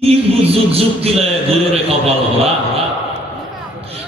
যুক্তি লয়ে গুরুরে কপাল পোড়া,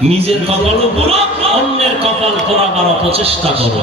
নিজের কপাল পুরো অন্যের কপাল পোড়াবার অপচেষ্টা করো।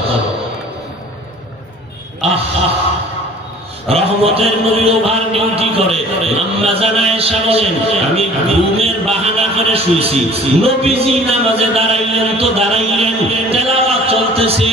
রহমতের নবী ওভার ডিউটি করে। আম্মা জানা এসে বলেন, আমি ঘুমের বাহানা করে শুইছি, নবীজি নামাজে দাঁড়াইলেন তো দাঁড়াইলেন, তেলাওয়াত চলতেছে,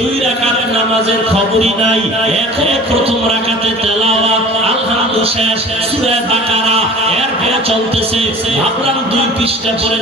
2 রাকাত নামাজের খবরই নাই। এখন প্রথম রাকাতে তেলাওয়াত আলহামদু শেষ, সূরা বাকারা এরপরে চলতেছে। ভাবলাম 2 পৃষ্ঠা পরে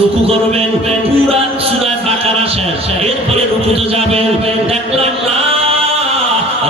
রুকু করবেন, পুরা সূরা বাকারা শেষ, এরপরে রুকুতে যাবেন। দেখলাম না,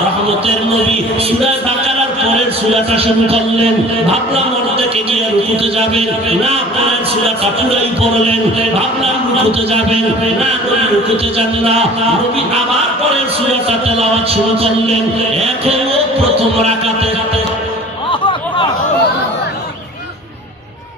রহমতের নবী সূরা বাকারার পরের সূরাটা শুরু করলেন। ভাবলাম অর্ধেকে গিয়ে রুকুতে যাবেন, না পরের সূরাটা পুরাই পড়লেন। ভাবলাম রুকুতে যাবেন, না নবী রুকুতে যান না, নবী আবার পরের সূরাটা তেলাওয়াত শুরু করলেন। এখনো প্রথম রাকাতে।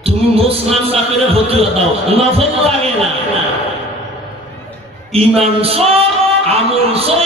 তুমি মুসলিম বাপের ফতোয়া দাও, নফল লাগে না, ঈমান সর আমল সর।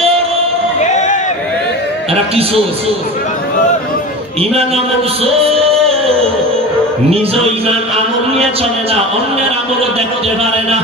এরা কি ইমান আমল নিজ ইমান আমল নিয়ে চলে না, অন্যের আমলও দেখতে পারে না।